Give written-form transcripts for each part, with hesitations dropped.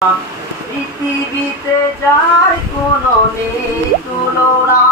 পৃথিবীতে যার কোনো নেই তুলনা,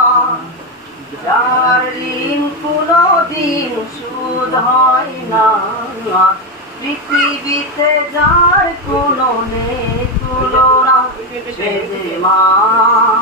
যার ঋণ কোনো দিন শোধ হয় না। পৃথিবীতে যার কোনো নেই তুলনা, সে যে মা,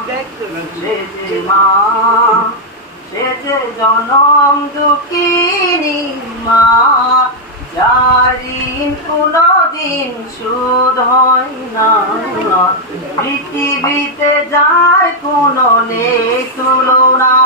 সে যে মা, সে যে জনম দুঃখিনী মা, যার ঋণ কোনো দিন শোধ হয় না। পৃথিবীতে যার কোনো নেই তুলনা,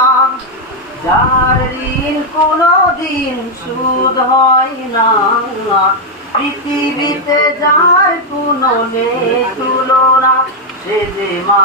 যার ঋণ কোনো দিন শোধ হয় না। পৃথিবীতে যার কোনো নেই তুলনা, সে যে মা,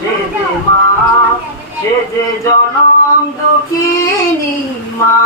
সে যে মা, সে যে জনম দুঃখিনী মা,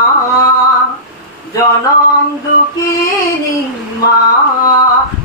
জনম দুঃখিনী মা।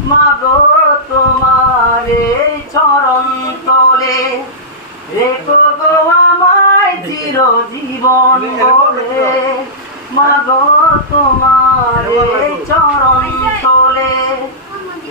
মাগো তোমারে চরণ তলে রেখো গো আমায় চিরজীবন বলে। মাগো তোমারে চরণ তলে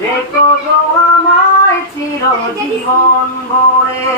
রেখো গো আমায় চিরজীবন বলে।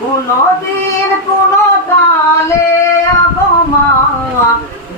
কোনদিন কোনো কালে আগো মা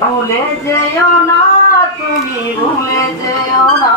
ভুলে যেও না, তুমি ভুলে যেও না।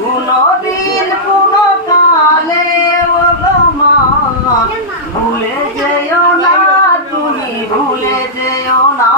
কোনদিন কোনো কালে ওগো মা ভুলে যেও না, তুমি ভুলে যেও না।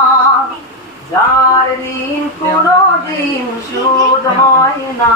যার ঋণ কোনো দিন শোধ হয় না,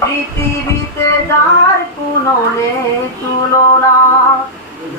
পৃথিবীতে যার কোনো নেই তুলনা,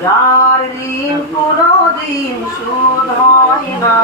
যার ঋণ কোনো দিন শোধ হয় না।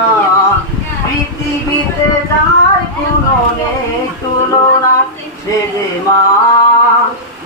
পৃথিবীতে যার কোনো নেই তুলনা, সে যে মা,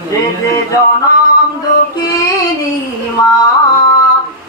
সে যে জনম দুঃখিনী মা,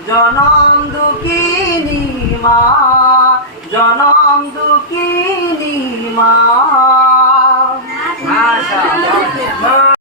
জনম দুঃখিনী মা, জনম দুঃখিনী